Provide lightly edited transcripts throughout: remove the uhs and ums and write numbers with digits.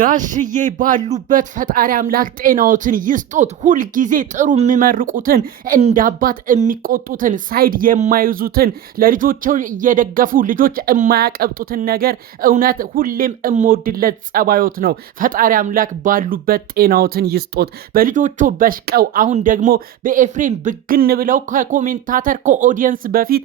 ጋሽዬ ባሉበት ፈጣሪ አምላክ ጤናዎትን ይስጦት። ሁል ጊዜ ጥሩ የሚመርቁትን እንደ አባት የሚቆጡትን ሳይድ የማይዙትን ለልጆቻቸው እየደገፉ ልጆች የማያቀብጡትን ነገር እውነት ሁሌም እምወድለት ጸባዮት ነው። ፈጣሪ አምላክ ባሉበት ጤናዎትን ይስጦት። በልጆቹ በሽቀው አሁን ደግሞ በኤፍሬም ብግን ብለው ከኮሜንታተር ከኦዲየንስ በፊት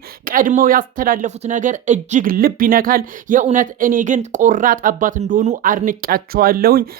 ቀድመው ያስተላለፉት ነገር እጅግ ልብ ይነካል። የእውነት እኔ ግን ቆራጥ አባት እንደሆኑ አድንቃቸው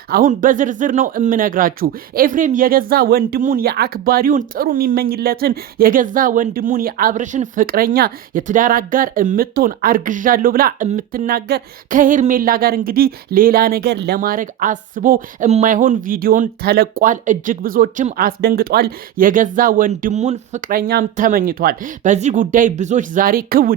አሁን በዝርዝር ነው እምነግራችሁ። ኤፍሬም የገዛ ወንድሙን የአክባሪውን ጥሩ የሚመኝለትን የገዛ ወንድሙን የአብርሽን ፍቅረኛ የትዳር አጋር እምትሆን አርግዣለሁ ብላ እምትናገር ከሄርሜላ ጋር እንግዲህ ሌላ ነገር ለማድረግ አስቦ የማይሆን ቪዲዮን ተለቋል። እጅግ ብዙዎችም አስደንግጧል። የገዛ ወንድሙን ፍቅረኛም ተመኝቷል። በዚህ ጉዳይ ብዙዎች ዛሬ ክው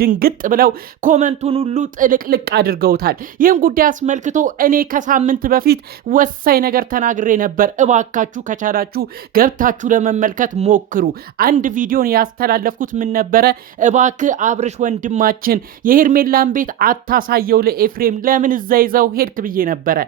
ድንግጥ ብለው ኮመንቱን ሁሉ ጥልቅልቅ አድርገውታል። ይህን ጉዳይ አስመልክቶ እኔ ከሳምንት በፊት ወሳኝ ነገር ተናግሬ ነበር። እባካችሁ ከቻላችሁ ገብታችሁ ለመመልከት ሞክሩ። አንድ ቪዲዮን ያስተላለፍኩት ምን ነበረ? እባክህ አብርሽ ወንድማችን የሄርሜላን ቤት አታሳየው ለኤፍሬም፣ ለምን እዛ ይዘው ሄድክ ብዬ ነበረ።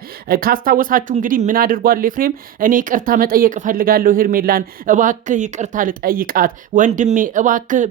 ካስታወሳችሁ እንግዲህ ምን አድርጓል ኤፍሬም? እኔ ይቅርታ መጠየቅ እፈልጋለሁ ሄርሜላን፣ እባክህ ይቅርታ ልጠይቃት ወንድሜ፣ እባክህ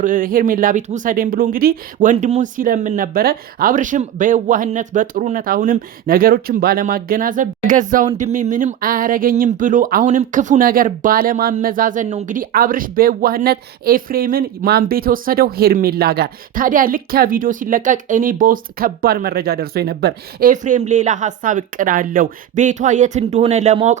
ሄርሜላ ቤት ውሰደኝ ብሎ እንግዲህ ወንድሙን ሲለምን ነበረ። አብርሽም በየዋህነት በጥሩነት አሁንም ነገሮችን ባለማገናዘብ ገዛ ወንድሜ ምንም አያረገኝም ብሎ አሁንም ክፉ ነገር ባለማመዛዘን ነው እንግዲህ አብርሽ በየዋህነት ኤፍሬምን ማን ቤት የወሰደው ሄርሜላ ጋር። ታዲያ ልክ ያ ቪዲዮ ሲለቀቅ እኔ በውስጥ ከባድ መረጃ ደርሶ ነበር። ኤፍሬም ሌላ ሐሳብ እቅድ አለው፣ ቤቷ የት እንደሆነ ለማወቅ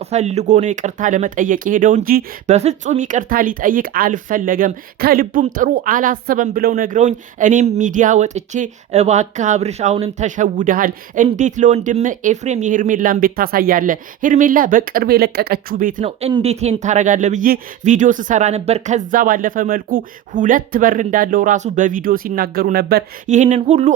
ፈልጎ ነው ይቅርታ ለመጠየቅ ሄደው እንጂ በፍጹም ይቅርታ ሊጠይቅ አልፈለገም፣ ከልቡም ጥሩ አላሰበም ብለው ነግረውኝ እኔም ሚዲያ ወጥቼ እባክህ አብርሽ አሁንም ተሸውደሃል፣ እንዴት ለወንድም ኤፍሬም የሄርሜላን ቤት ታሳያለ? ሄርሜላ በቅርብ የለቀቀችው ቤት ነው፣ እንዴት ይሄን ታረጋለ ብዬ ቪዲዮ ስሰራ ነበር። ከዛ ባለፈ መልኩ ሁለት በር እንዳለው ራሱ በቪዲዮ ሲናገሩ ነበር። ይህንን ሁሉ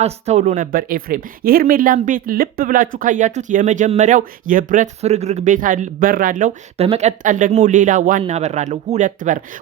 አስተውሎ ነበር ኤፍሬም። የሄርሜላን ቤት ልብ ብላችሁ ካያችሁት የመጀመሪያው የብረት ፍርግርግ ቤት በር አለው። በመቀጠል ደግሞ ሌላ ዋና በር አለው።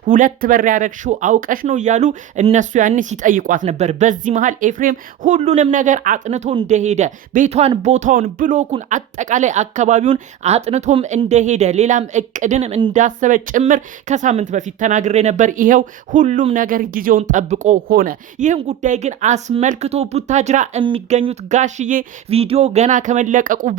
ሁለት በር ያረግሽው አውቀሽ ነው እያሉ እነሱ ያን ሲጠይቋት ነበር። በዚህ መሃል ኤፍሬም ሁሉንም ነገር አጥንቶ እንደሄደ ቤቷን፣ ቦታውን፣ ብሎኩን አጠቃላይ አካባቢውን አጥንቶም እንደሄደ ሌላም እቅድን እንዳሰበ ጭምር ከሳምንት በፊት ተናግሬ ነበር። ይሄው ሁሉም ነገር ጊዜውን ጠብቆ ሆነ። ይህን ጉዳይ ግን አስመልክቶ ቡታጅራ የሚገኙት ጋሽዬ ቪዲዮ ገና ከመለቀቁ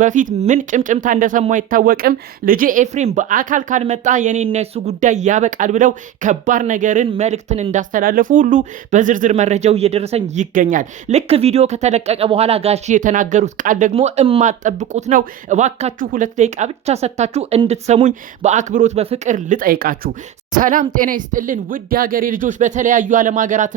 በፊት ምን ጭምጭምታ እንደሰሙ አይታወቅም። ልጄ ኤፍሬም በአካል ካልመጣ የኔና የሱ ጉዳይ ያበቃል ብለው ከባድ ነገርን መልእክትን እንዳስተላለፉ ሁሉ በዝርዝር መረጃው እየደረሰኝ ይገኛል። ልክ ቪዲዮ ከተለቀቀ በኋላ ጋሽዬ የተናገሩት ቃል ደግሞ እማጠብቁት ነው። እባካችሁ 2 ደቂቃ ብቻ ሰጣችሁ እንድትሰሙኝ በአክብሮት በፍቅር ልጠይቃችሁ። ሰላም ጤና ይስጥልን ውድ ሀገሬ ልጆች፣ በተለያዩ ዓለም ሀገራት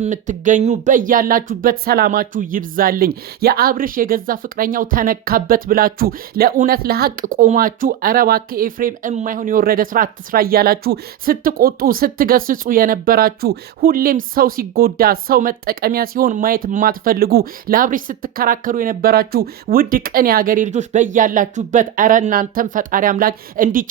የምትገኙ በያላችሁበት ሰላማችሁ ይብዛልኝ። የአብርሽ የገዛ ፍቅረኛው ተነካበት ብላችሁ ለእውነት ለሐቅ ቆማችሁ ኧረ እባክህ ኤፍሬም የማይሆን የወረደ ስራ አትስራ እያላችሁ ስትቆጡ ስትገስጹ የነበራችሁ፣ ሁሌም ሰው ሲጎዳ ሰው መጠቀሚያ ሲሆን ማየት የማትፈልጉ ለአብርሽ ስትከራከሩ የነበራችሁ ውድ ቅን የሀገሬ ልጆች በያላችሁበት ኧረ እናንተም ፈጣሪ አምላክ እንዲህ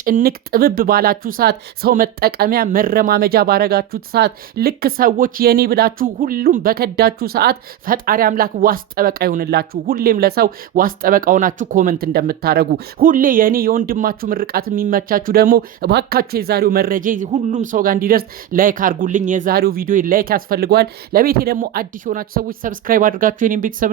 ጭንቅ ጥብብ ባላችሁ ሰዓት ሰው መጠቀሚያ መረማመጃ ባረጋችሁት ሰዓት ልክ ሰዎች የኔ ብላችሁ ሁሉም በከዳችሁ ሰዓት ፈጣሪ አምላክ ዋስ ጠበቃ ይሆንላችሁ። ሁሌም ለሰው ዋስ ጠበቃ ሆናችሁ ኮመንት እንደምታረጉ ሁሌ የኔ የወንድማችሁ ምርቃት የሚመቻችሁ ደግሞ እባካችሁ የዛሬው መረጃ ሁሉም ሰው ጋር እንዲደርስ ላይክ አድርጉልኝ። የዛሬው ቪዲዮ ላይክ ያስፈልገዋል። ለቤቴ ደግሞ አዲስ የሆናችሁ ሰዎች ሰብስክራይብ አድርጋችሁ የኔን ቤተሰብ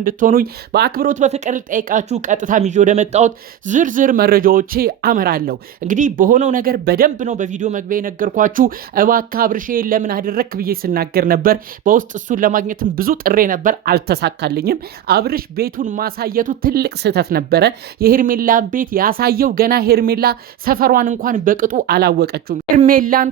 እንድትሆኑኝ በአክብሮት በፍቅር ጠይቃችሁ ቀጥታ ይዤ ወደ መጣሁት ዝርዝር መረጃዎቼ አመራለሁ። እንግዲህ በሆነው ነገር በደንብ ነው በቪዲዮ መግቢያ የነገርኳችሁ። እባክህ አብርሽ ለምን አደረክ ብዬ ስናገር ነበር። በውስጥ እሱን ለማግኘትም ብዙ ጥሬ ነበር፣ አልተሳካልኝም። አብርሽ ቤቱን ማሳየቱ ትልቅ ስህተት ነበረ። የሄርሜላ ቤት ያሳየው ገና ሄርሜላ ሰፈሯን እንኳን በቅጡ አላወቀችውም። ሄርሜላን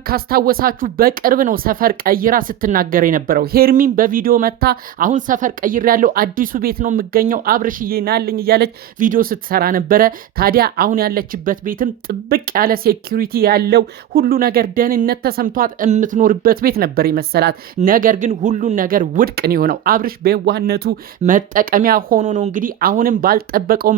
ካስታወሳችሁ በቅርብ ነው ሰፈር ቀይራ ስትናገር የነበረው። ሄርሚን በቪዲዮ መታ አሁን ሰፈር ቀይር ያለው አዲሱ ቤት ነው የምገኘው አብርሽዬ ናልኝ እያለች ቪዲዮ ስትሰራ ነበረ። ታዲያ አሁን ያለችበት ቤትም ጥብቅ ያለ ሴኩሪቲ ያለው ሁሉ ነገር ደህንነት ተሰምቷት የምትኖርበት ቤት ነበር ይመሰላት። ነገር ግን ሁሉን ነገር ውድቅ ነው የሆነው። አብርሽ በዋህነቱ መጠቀሚያ ሆኖ ነው እንግዲህ አሁንም ባልጠበቀው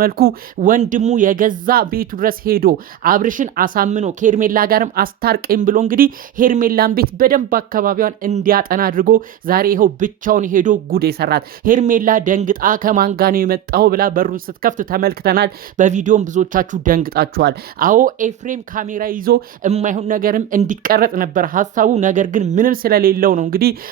መልኩ ወንድሙ የገዛ ቤቱ ድረስ ሄዶ አብርሽን አሳምኖ ከሄርሜላ ጋርም አስታርቀኝ ብሎ እንግዲህ ሄርሜላን ቤት በደንብ አካባቢዋን እንዲያጠና አድርጎ ዛሬ ይኸው ብቻውን ሄዶ ጉድ የሰራት። ሄርሜላ ደንግጣ ከማን ጋር ነው የመጣው ብላ በሩን ስትከፍት ተመልክተናል። በቪዲዮም ብዙዎቻችሁ ደንግጣችኋል። አዎ ኤፍሬም ካሜራ ይዞ የማይሆን ነገርም እንዲቀረጥ ነበር ሐሳቡ። ነገር ግን ምንም ስለሌለው ነው እንግዲህ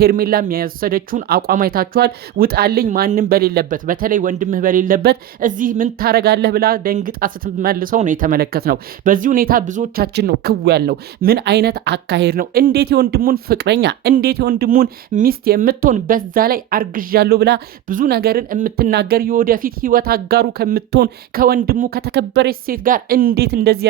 ሄርሜላ የሚያሰደችውን አቋም አይታችኋል። ውጣልኝ ማንም በሌለበት በተለይ ወንድምህ በሌለበት እዚህ ምን ታረጋለህ ብላ ደንግጣ ስትመልሰው ነው የተመለከትነው። በዚህ ሁኔታ ብዙዎቻችን ነው ክው ያልነው። ምን አይነት አካሄድ ነው? እንዴት የወንድሙን ፍቅረኛ እንዴት የወንድሙን ሚስት የምትሆን በዛ ላይ አርግዣለሁ ብላ ብዙ ነገርን የምትናገር የወደፊት ህይወት አጋሩ ከምትሆን ከወንድሙ ከተከበረች ሴት ጋር እንዴት እንደዚህ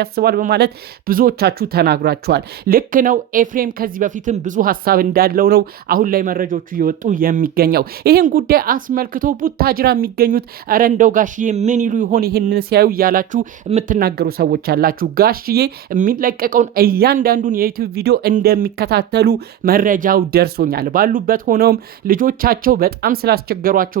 ያስባል በማለት ብዙዎቻችሁ ተናግራችኋል። ልክ ነው። ኤፍሬም ከዚህ በፊትም ብዙ ሐሳብ እንዳለው ነው አሁን ላይ መረጃዎቹ እየወጡ የሚገኘው። ይህን ጉዳይ አስመልክቶ ቡታጅራ የሚገኙት ኧረ እንደው ጋሽዬ ምን ይሉ ይሆን ይህንን ሲያዩ እያላችሁ የምትናገሩ ሰዎች አላችሁ። ጋሽዬ የሚለቀቀውን እያንዳንዱን የዩቲዩብ ቪዲዮ እንደሚከታተሉ መረጃው ደርሶኛል። ባሉበት ሆነውም ልጆቻቸው በጣም ስላስቸገሯቸው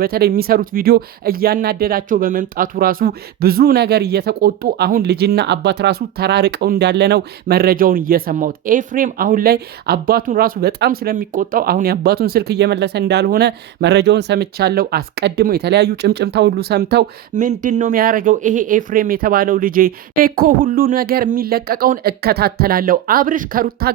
በተለይ የሚሰሩት ቪዲዮ እያናደዳቸው በመምጣቱ ራሱ ብዙ ነገር እየተቆጡ አሁን ልጅና አባት ራሱ ተራርቀው እንዳለ ነው መረጃውን እየሰማሁት። ኤፍሬም አሁን ላይ አባቱን ራሱ በጣም ስለሚቆጣው አሁን የአባቱን ስልክ እየመለሰ እንዳልሆነ መረጃውን ሰምቻለሁ። አስቀድሞ የተለያዩ ጭምጭምታ ሁሉ ሰምተው ምንድነው የሚያደርገው ይሄ ኤፍሬም የተባለው ልጄ እኮ ሁሉ ነገር የሚለቀቀውን እከታተላለሁ። አብርሽ ከሩታ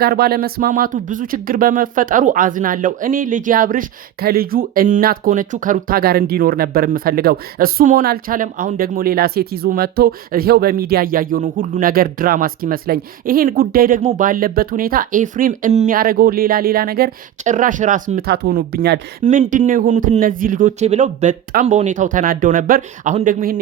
ጋር ባለመስማማቱ ብዙ ችግር በመፈጠሩ አዝናለሁ። እኔ ልጄ አብርሽ ከልጁ እናት ከሆነችው ከሩታ ጋር እንዲኖር ነበር የምፈልገው። እሱ መሆን አልቻለም። አሁን ደግሞ ሌላ ሴት ይዞ መጥቶ ይሄው በሚዲያ እያየው ነው ሁሉ ነገር ድራማ እስኪመስለኝ። ይሄን ጉዳይ ደግሞ ባለበት ሁኔታ ኤፍሬም የሚያደርገው ሌላ ነገር ጭራሽ ራስ ምታት ሆኖብኛል። ምንድነው የሆኑት እነዚህ ልጆቼ ብለው በጣም በሁኔታው ተናደው ነበር። አሁን ደግሞ ይሄን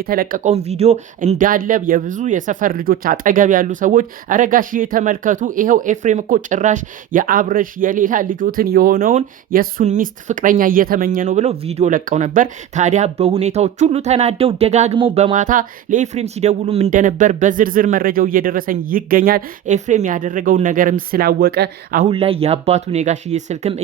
የተለቀቀውን ቪዲዮ እንዳለ የብዙ የሰፈር ልጆች አጠገብ ያሉ ሰዎች አረጋሽ ተመልከቱ፣ ይሄው ኤፍሬም እኮ ጭራሽ የአብርሽ የሌላ ልጆትን የሆነውን የሱን ሚስት ፍቅረኛ እየተመኘ ነው ብለው ቪዲዮ ለቀው ነበር። ታዲያ በሁኔታዎች ሁሉ ተናደው ደጋግመው በማታ ለኤፍሬም ሲደውሉም እንደነበር በዝርዝር መረጃው እየደረሰኝ ይገኛል። ኤፍሬም ያደረገውን ነገርም ስላወቀ አሁን ላይ የአባቱን የጋሽዬ ስልክም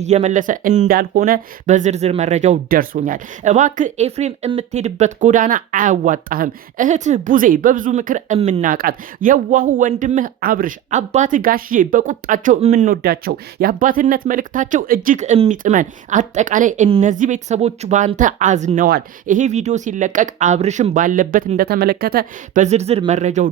እየመለሰ እንዳልሆነ በዝርዝር መረጃው ደርሶኛል። እባክህ ኤፍሬም የምትሄድበት ጎዳና አያዋጣህም። እህትህ ቡዜ በብዙ ምክር የምናቃት የዋሁ ወንድምህ አብርሽ አባትህ ጋሽዬ በቁጣቸው የምንወዳቸው የአባትነት መልእክታቸው እጅግ የሚጥመን አጠቃላይ እነዚህ ቤተሰቦች በአንተ አዝነዋል። ይሄ ቪዲዮ ሲለቀቅ አብርሽም ባለበት እንደተመለከተ በዝርዝር መረጃው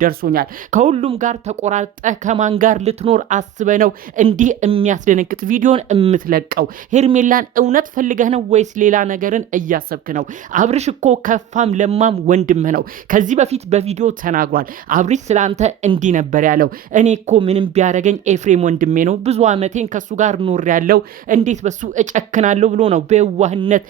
ደርሶኛል። ከሁሉም ጋር ተቆራርጠህ ከማን ጋር ልትኖር አስበህ ነው እንዲህ የሚያስደነግጥ ቪዲዮን የምትለቀው? ሄርሜላን እውነት ፈልገህ ነው ወይስ ሌላ ነገርን እያሰብክ ነው? አብርሽ እኮ ከፋም ለማም ወንድምህ ነው። ከዚህ በፊት በቪዲዮ ተናግሯል። አብርሽ ስላንተ እንዲህ ነበር ያለው። እኔ እኮ ምንም ቢያደርገኝ ኤፍሬም ወንድሜ ነው፣ ብዙ አመቴን ከሱ ጋር ኖር ያለው እንዴት በሱ እጨክናለሁ ብሎ ነው በዋህነት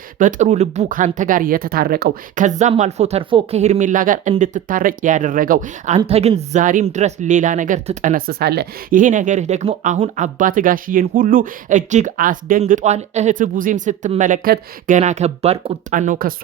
በጥሩ ልቡ ካንተ ጋር የተታረቀው። ከዛም አልፎ ተርፎ ከሄርሜላ ጋር እንድትታረቅ ያደረገው። አንተ ግን ዛሬም ድረስ ሌላ ነገር ትጠነስሳለህ። ይሄ ነገርህ ደግሞ አሁን አባት ጋሽዬን ሁሉ እጅግ አስደንግጧል። እህት ቡዜም ስትመለከት ገና ከባድ ቁጣን ነው ከሷ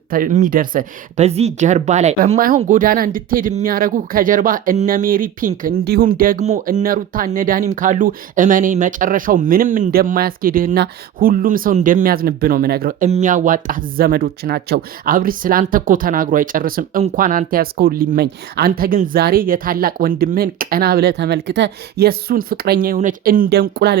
የሚደርስ። በዚህ ጀርባ ላይ በማይሆን ጎዳና እንድትሄድ የሚያደርጉ ከጀርባ እነ ሜሪ ፒንክ እንዲሁም ደግሞ እነ ሩታ እነ ዳኒም ካሉ እመኔ መጨረሻው ምንም እንደማያስኬድህና ሁሉም ሰው እንደሚያዝንብ ነው የምነግረው። የሚያዋጣህ ዘመዶች ናቸው። አብርሽ ስላንተ እኮ ተናግሮ አይጨርስም እንኳን አንተ ያስከው ሊመኝ። አንተ ግን ዛሬ የታላቅ ወንድምህን ቀና ብለህ ተመልክተህ የሱን ፍቅረኛ የሆነች እንደ እንቁላል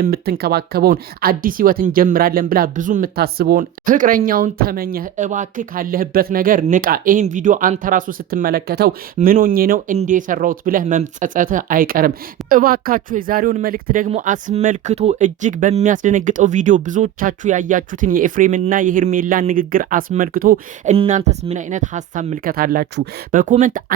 የምትንከባከበውን አዲስ ህይወት እንጀምራለን ብላ ብዙ የምታስበውን ፍቅረኛውን ተመኘህ። እባክህ ካለህበት ነገር ንቃ። ይህን ቪዲዮ አንተ ራሱ ስትመለከተው ምን ሆኜ ነው እንዴ የሰራሁት ብለህ መምጸጸትህ አይቀርም። እባካችሁ የዛሬውን መልእክት ደግሞ አስመልክቶ እጅግ በሚያስደነግጠው ቪዲዮ ብዙዎቻችሁ ያያችሁትን የኤፍሬምና የሄርሜላ ንግግር አስመልክቶ እናንተስ ምን አይነት ሐሳብ ምልከት አላችሁ? በኮሜንት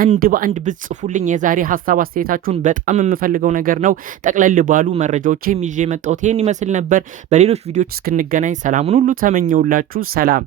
አንድ በአንድ ብጽፉልኝ የዛሬ ሐሳብ አስተያየታችሁን በጣም የምፈልገው ነገር ነው። ጠቅለል ባሉ መረጃዎችም ይዤ መጣሁት ይሄን ይመስል ነበር። በሌሎች ቪዲዮዎች እስክንገናኝ ሰላሙን ሁሉ ተመኘውላችሁ። ሰላም